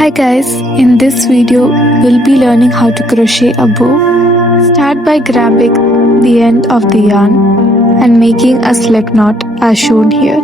Hi guys, in this video we'll be learning how to crochet a bow. Start by grabbing the end of the yarn and making a slip knot as shown here.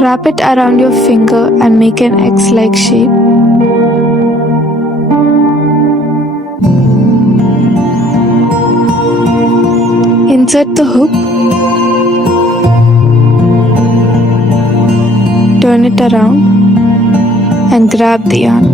Wrap it around your finger and make an X-like shape. Insert the hook. Turn it around and grab the yarn.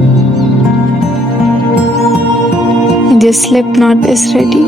And your slip knot is ready.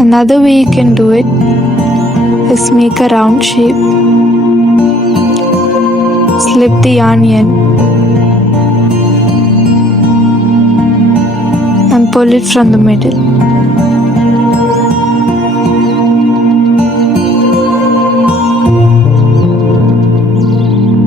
Another way you can do it is make a round shape. Slip the yarn in and pull it from the middle.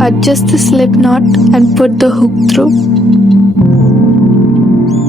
Adjust the slip knot and put the hook through.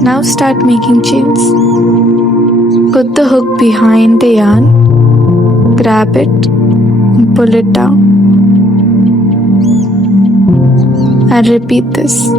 Now start making chains. Put the hook behind the yarn, grab it and pull it down. And repeat this.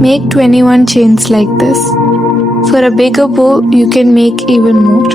Make 21 chains like this. For a bigger bow, you can make even more.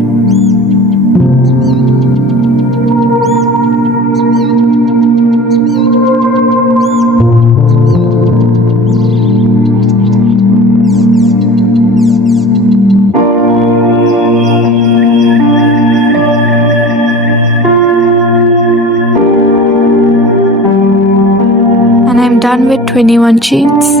And I'm done with 21 chains.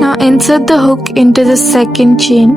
Now insert the hook into the second chain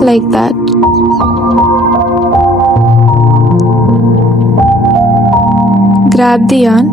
like that. Grab the yarn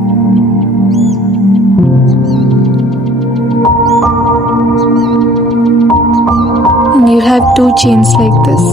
and you'll have 2 chains like this.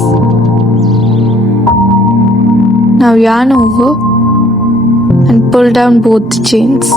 Now yarn over and pull down both the chains.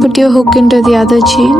Put your hook into the other chain.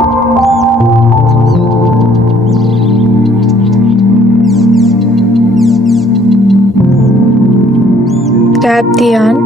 Grab the yarn.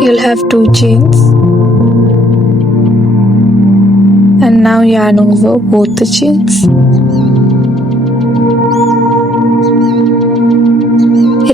You'll have 2 chains. And now yarn over both the chains.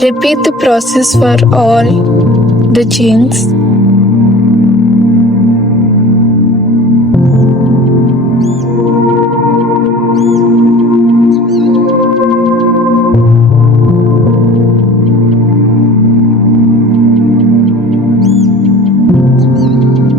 Repeat the process for all the chains.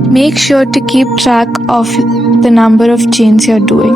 Make sure to keep track of the number of chains you're doing.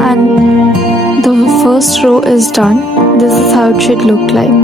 And the first row is done. This is how it should look like.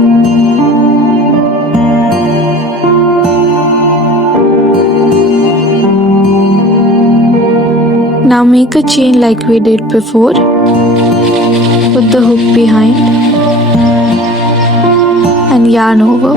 Now make a chain like we did before. Put the hook behind and yarn over.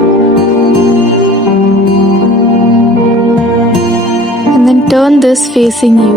And then turn this facing you.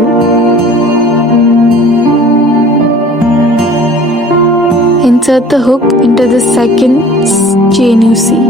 Insert the hook into the second chain you see.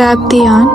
grab the yarn.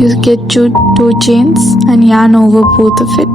You get two chains and yarn over both of it.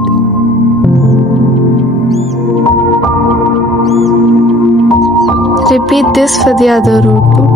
Repeat this for the other row too.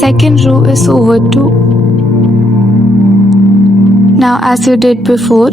Second row is over too. Now, as you did before,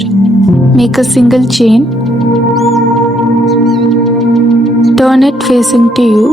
make a single chain, turn it facing to you,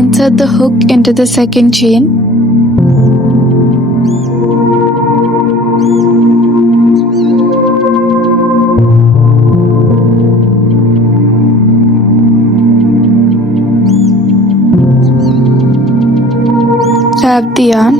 insert the hook into the second chain, grab the yarn,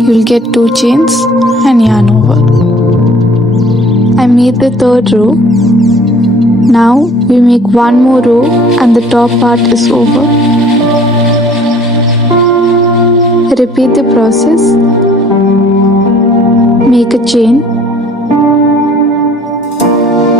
you'll get two chains and yarn over. I made the third row. Now we make one more row and the top part is over. Repeat the process. Make a chain,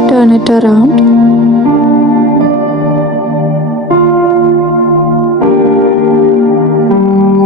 turn it around,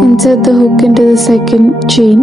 insert the hook into the second chain,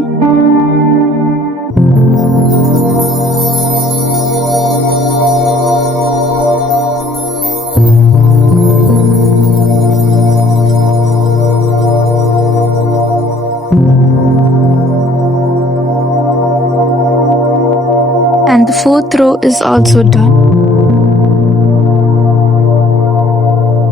and the fourth row is also done.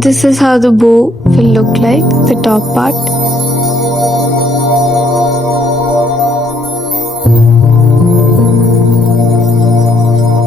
This is how the bow will look like, the top part.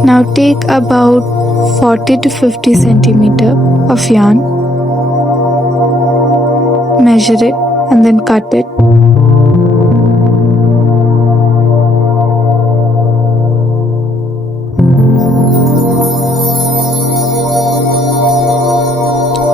Now take about 40 to 50 centimeter of yarn, measure it and then cut it.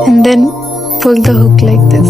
And then pull the hook like this.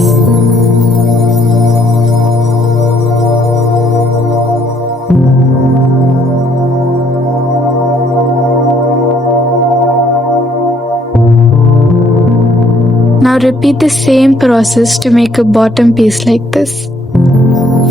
Now repeat the same process to make a bottom piece like this.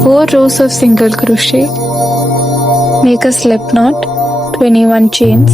4 rows of single crochet. Make a slip knot, 21 chains.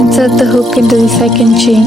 Insert the hook into the second chain,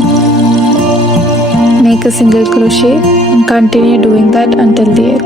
make a single crochet and continue doing that until the end.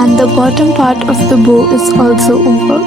And the bottom part of the bow is also over.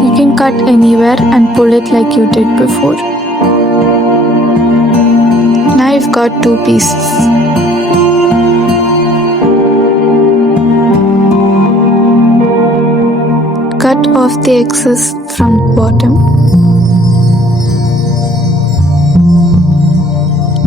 You can cut anywhere and pull it like you did before. Now you've got 2 pieces. Cut off the excess from the bottom,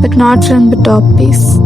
but not from the top piece.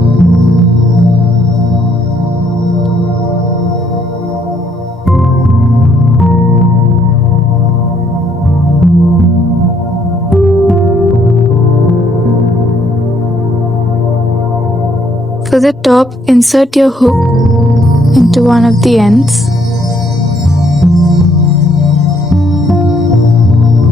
For the top, insert your hook into one of the ends.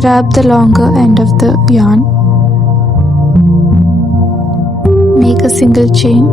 Grab the longer end of the yarn. Make a single chain.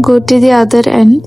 Go to the other end.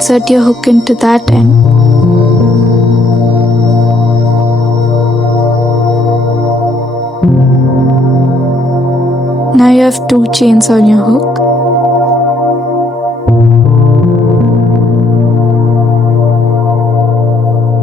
insert your hook into that end. Now you have 2 chains on your hook.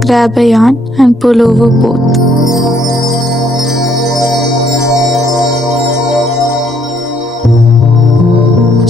Grab a yarn and pull over both.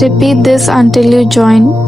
Repeat this until you join.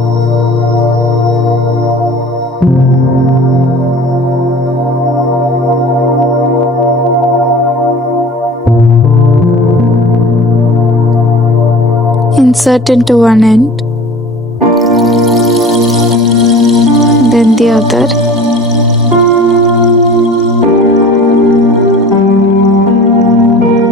Insert into one end, then the other.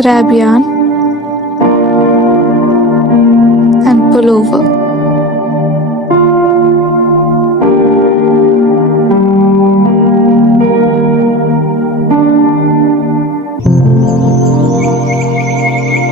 Grab yarn and pull over.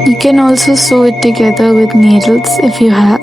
You can also sew it together with needles if you have.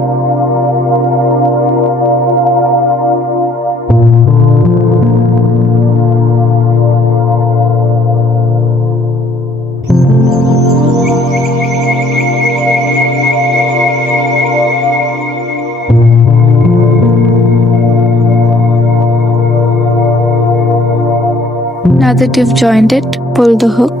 Now that you've joined it, pull the hook.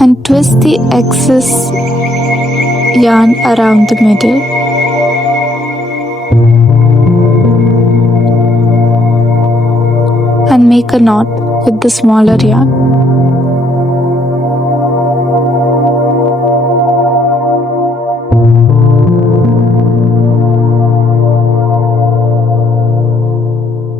And twist the excess yarn around the middle. And make a knot with the smaller yarn.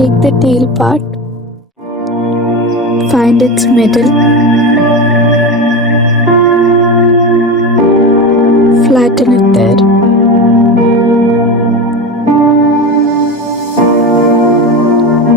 Take the tail part, find its middle, flatten it there.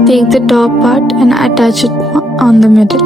Take the top part and attach it on the middle.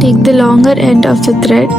Take the longer end of the thread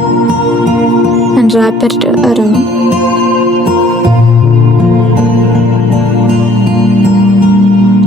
and wrap it around.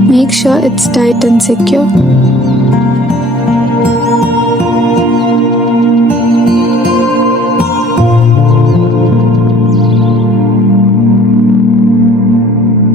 Make sure it's tight and secure.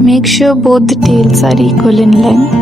Make sure both the tails are equal in length.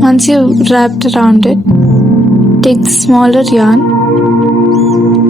Once you've wrapped around it, take the smaller yarn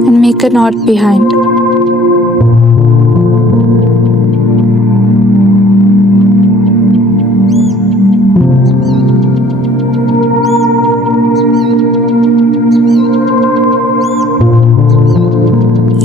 and make a knot behind.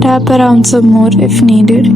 Wrap around some more if needed.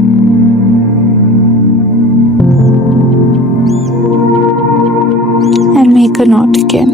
And make a knot again.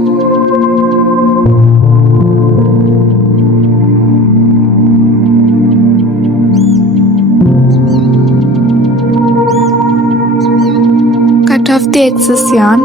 Cut off the excess yarn.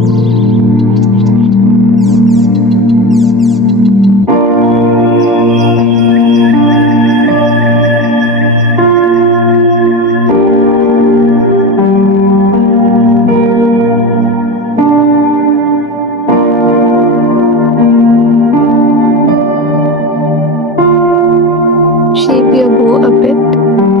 Shape your bow a bit.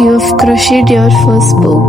you have crocheted your first bow.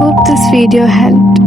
Hope this video helped.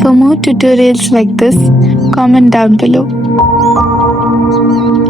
For more tutorials like this, comment down below.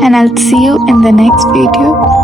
And I'll see you in the next video.